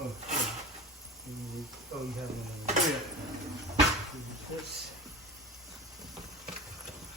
Oh, oh, you have one over there. This.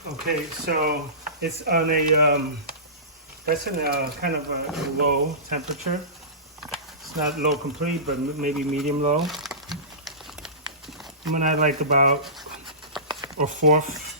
Okay, so it's on a, that's in a kind of a low temperature. It's not low complete, but maybe medium low. I'm gonna add like about a fourth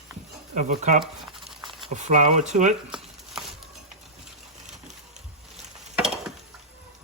of a cup of flour to it.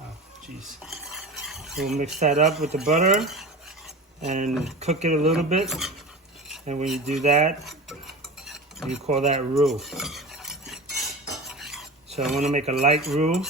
Oh, jeez. We'll mix that up with the butter and cook it a little bit. And when you do that, you call that roux. So I want to make a light roux,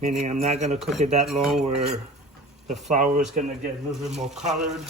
meaning I'm not going to cook it that long where the flour is going to get a little bit more colored.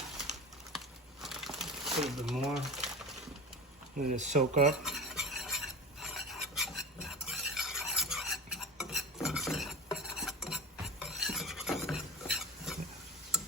A little bit more. Let it soak up.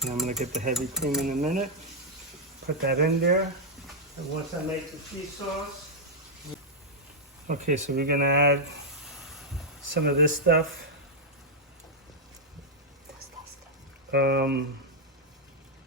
And I'm going to get the heavy cream in a minute. Put that in there. And once I make the cheese sauce, okay, so we're gonna add some of this stuff.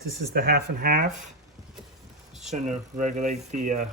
This is the half and half. Just trying to regulate the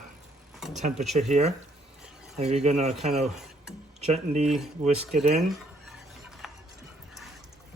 temperature here. And we're gonna kind of gently whisk it in.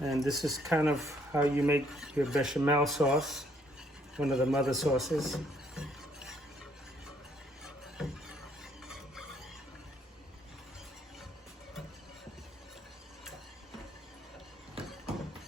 And this is kind of how you make your bechamel sauce, one of the mother sauces.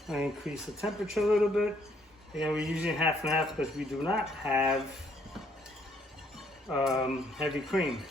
I increase the temperature a little bit. Again, we're using half and half because we do not have heavy cream.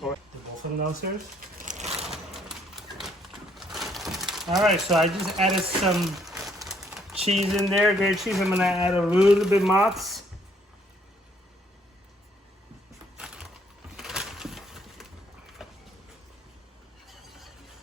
Or both of them downstairs. All right, so I just added some cheese in there, grated cheese. I'm gonna add a little bit mozz.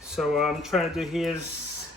So what I'm trying to do here is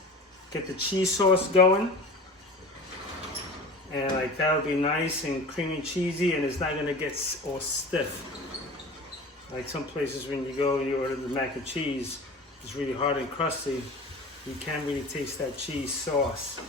get the cheese sauce going. And like that'll be nice and creamy cheesy, and it's not gonna get all stiff. Like some places when you go and you order the mac and cheese, it's really hard and crusty. You can't really taste that cheese sauce.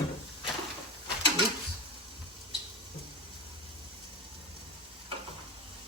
Oops.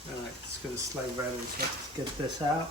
All right, it's gonna slide right in, so let's get this out.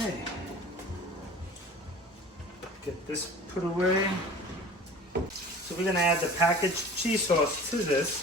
Okay. Get this put away. So we're gonna add the packaged cheese sauce to this.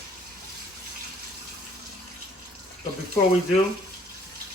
But before we do,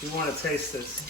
we want to taste this.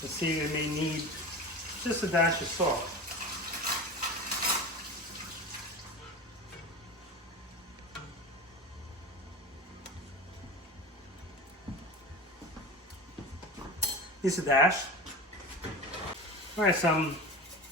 To see we may need just a dash of salt. Just a dash. All right, so I'm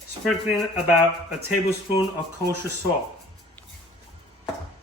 sprinkling about a tablespoon of kosher salt.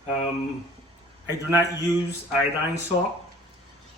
I do not use iodine salt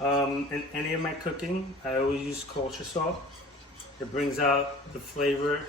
in any of my cooking. I always use kosher salt. It brings out the flavor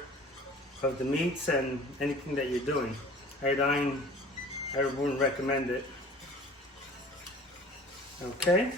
of the meats and anything that you're doing. Iodine, I wouldn't recommend it. Okay,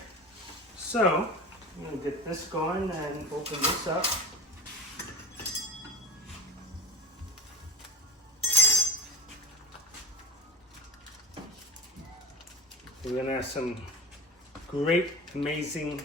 so I'm gonna get this going and open this up. We're gonna add some great, amazing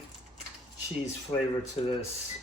cheese flavor to this.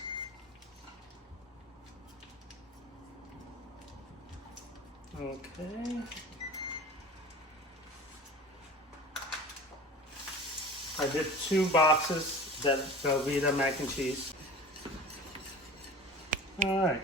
Okay. I did 2 boxes that velveeta mac and cheese. All right.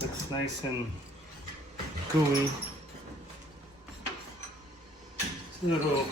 Looks nice and gooey. It's a little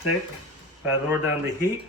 thick, but I lower down the heat.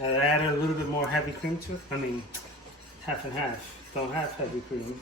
I added a little bit more heavy cream to it. I mean, half and half. Don't have heavy cream.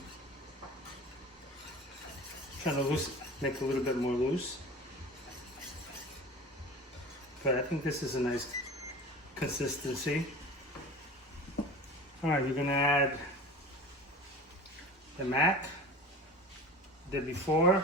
Trying to make a little bit more loose. But I think this is a nice consistency. All right, we're gonna add the mac did before.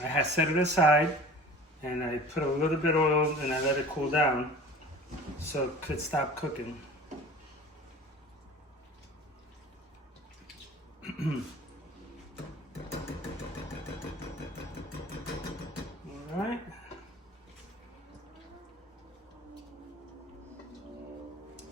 I had set it aside and I put a little bit of oil and I let it cool down so it could stop cooking. Alright.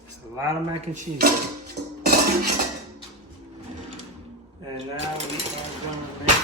It's a lot of mac and cheese. And now we are going to make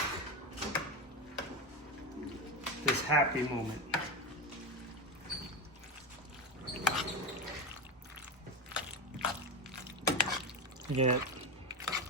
this happy moment.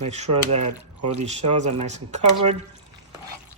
Make sure that all these shells are nice and covered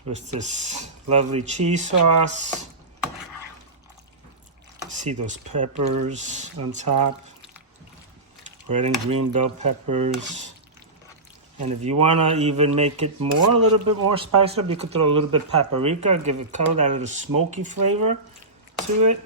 with this lovely cheese sauce. See those peppers on top, red and green bell peppers. And if you want to even make it a little bit more spicy, you could throw a little bit of paprika, give it color, that little smoky flavor to it.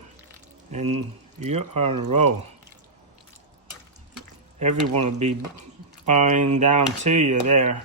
And you're on a roll. Everyone will be bowing down to you there.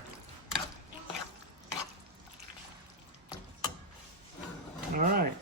All right,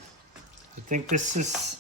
I think this is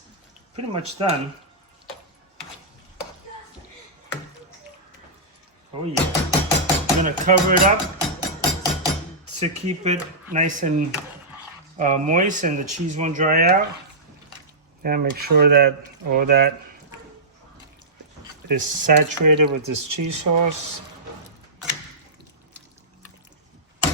pretty much done. Oh yeah. I'm gonna cover it up to keep it nice and moist and the cheese won't dry out. And make sure that all that is saturated with this cheese sauce.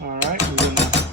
All right, we're gonna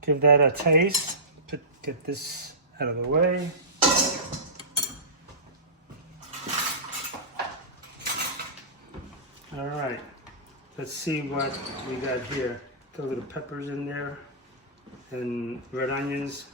give that a taste. Get this out of the way. All right, let's see what we got here. Got a little peppers in there and red onions.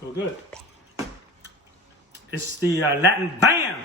So good. It's the Latin BAM!